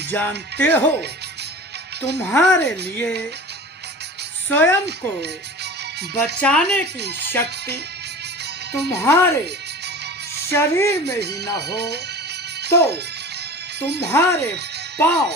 जानते हो, तुम्हारे लिए स्वयं को बचाने की शक्ति तुम्हारे शरीर में ही न हो तो तुम्हारे पांव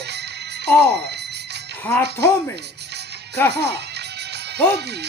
और हाथों में कहाँ होगी?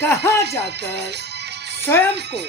कहाँ जाकर स्वयं को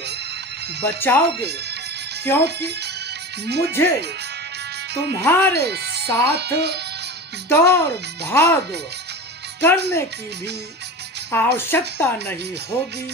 बचाओगे? क्योंकि मुझे तुम्हारे साथ दौड़ भाग करने की भी आवश्यकता नहीं होगी।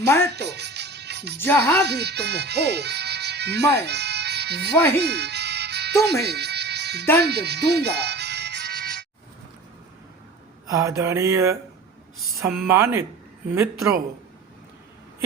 मैं तो जहाँ भी तुम हो, मैं वहीं तुम्हें दंड दूंगा। आदरणीय सम्मानित मित्रों,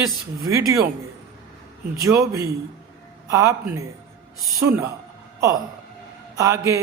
इस वीडियो में जो भी आपने सुना और आगे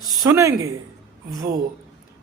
सुनेंगे वो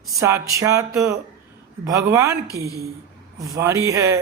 साक्षात भगवान की ही वाणी है।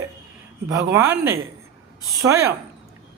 भगवान ने स्वयं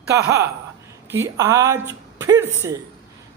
कहा कि आज फिर से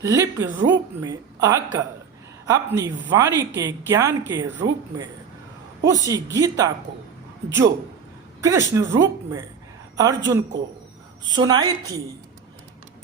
लिपि रूप में आकर अपनी वाणी के ज्ञान के रूप में उसी गीता को जो कृष्ण रूप में अर्जुन को सुनाई थी,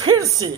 फिर से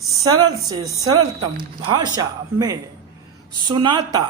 सरलतम भाषा में सुनाता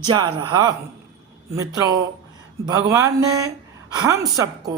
जा रहा हूँ। मित्रों, भगवान ने हम सबको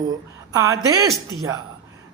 आदेश दिया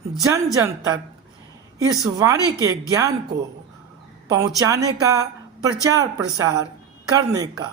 जन जन तक इस वाणी के ज्ञान को पहुँचाने का, प्रचार प्रसार करने का।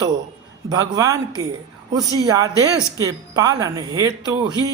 तो भगवान के उसी आदेश के पालन हेतु ही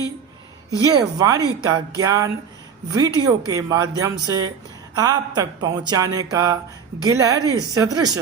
ये वाणी का ज्ञान वीडियो के माध्यम से आप तक पहुंचाने का गिलहरी सदृश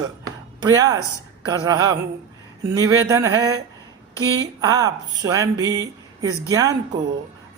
प्रयास कर रहा हूं। निवेदन है कि आप स्वयं भी इस ज्ञान को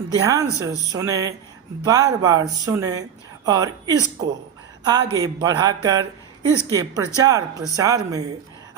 ध्यान से सुने, बार बार सुने और इसको आगे बढ़ाकर इसके प्रचार प्रसार में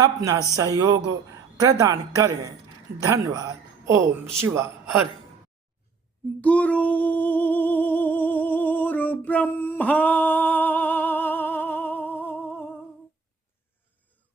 अपना सहयोग प्रदान करें। धन्यवाद। ओम शिवा हरि। गुरुर्ब्रह्मा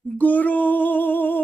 गुरुर्विष्णु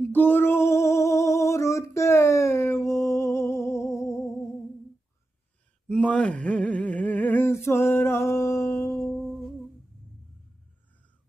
गुरुर्देवो महेश्वरा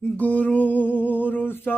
गुरुर्साक्षात्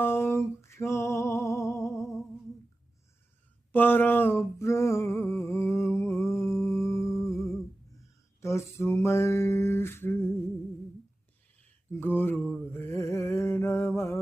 परब्रह्म तस्मै श्री गुरुवे नमः।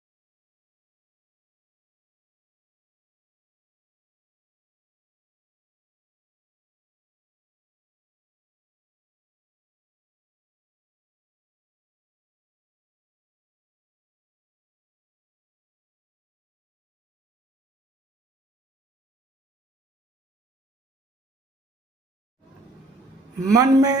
मन में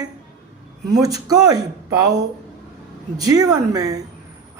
मुझको ही पाओ, जीवन में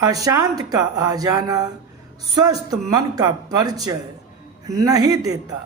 अशांत का आ जाना स्वस्थ मन का परिचय नहीं देता।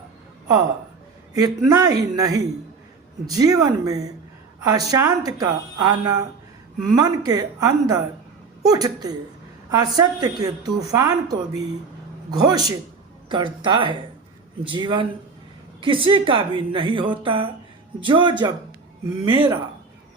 और इतना ही नहीं, जीवन में अशांत का आना मन के अंदर उठते असत्य के तूफान को भी घोषित करता है। जीवन किसी का भी नहीं होता जो जब मेरा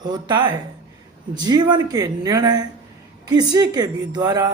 होता है। जीवन के निर्णय किसी के भी द्वारा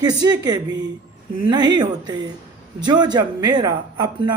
किसी के भी नहीं होते जो जब मेरा अपना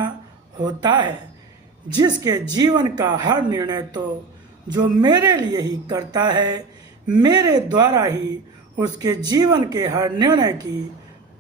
होता है। जिसके जीवन का हर निर्णय तो जो मेरे लिए ही करता है, मेरे द्वारा ही उसके जीवन के हर निर्णय की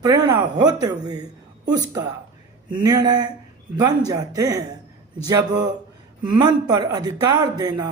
प्रेरणा होते हुए उसका निर्णय बन जाते हैं। जब मन पर अधिकार देना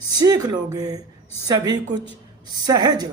सीख लोगे, सभी कुछ सहज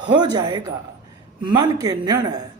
हो जाएगा। मन के निर्णय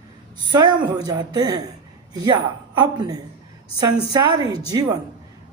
स्वयं हो जाते हैं या अपने संसारी जीवन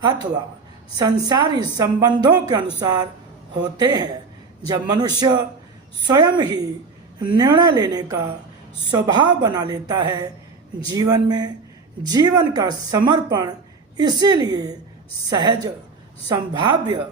अथवा संसारी संबंधों के अनुसार होते हैं। जब मनुष्य स्वयं ही निर्णय लेने का स्वभाव बना लेता है जीवन में, जीवन का समर्पण इसीलिए सहज संभाव्य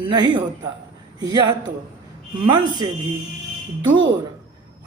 नहीं होता, यह तो मन से भी दूर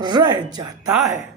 रह जाता है।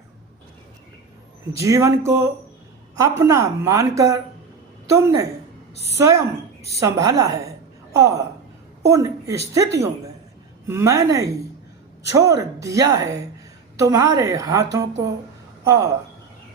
जीवन को अपना मानकर तुमने स्वयं संभाला है और उन स्थितियों में मैंने ही छोड़ दिया है तुम्हारे हाथों को और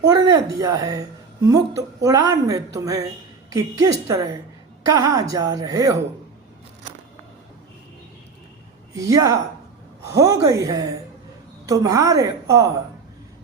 उड़ने दिया है मुक्त उड़ान में तुम्हें कि किस तरह कहाँ जा रहे हो। यह हो गई है तुम्हारे और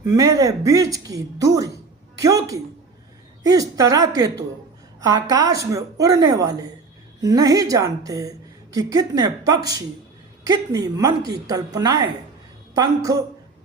मेरे बीच की दूरी, क्योंकि इस तरह के तो आकाश में उड़ने वाले नहीं जानते कि कितने पक्षी, कितनी मन की कल्पनाएं पंख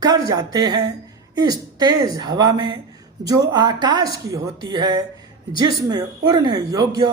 कर जाते हैं इस तेज हवा में जो आकाश की होती है, जिसमें उड़ने योग्य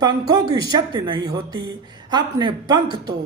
पंखों की शक्ति नहीं होती। अपने पंख तो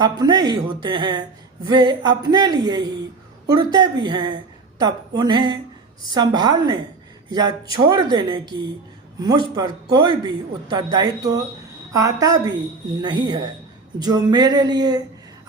अपने ही होते हैं, वे अपने लिए ही उड़ते भी हैं, तब उन्हें संभालने या छोड़ देने की मुझ पर कोई भी उत्तरदायित्व आता भी नहीं है। जो मेरे लिए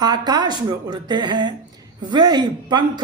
आकाश में उड़ते हैं वे ही पंख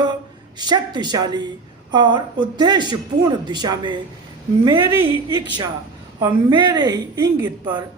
शक्तिशाली और उद्देश्यपूर्ण दिशा में मेरी ही इच्छा और मेरे ही इंगित पर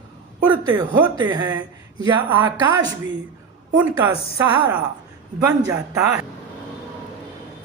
उड़ते होते हैं, या आकाश भी उनका सहारा बन जाता है।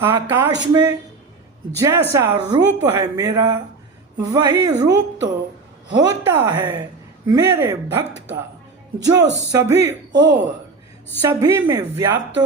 आकाश में जैसा रूप है मेरा, वही रूप तो होता है मेरे भक्त का, जो सभी और सभी में व्याप्त,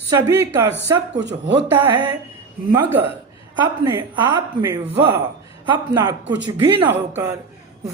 सभी का सब कुछ होता है, मगर अपने आप में वह अपना कुछ भी न होकर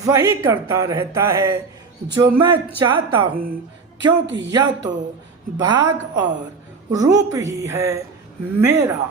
वही करता रहता है जो मैं चाहता हूँ, क्योंकि यह तो भाग और रूप ही है मेरा।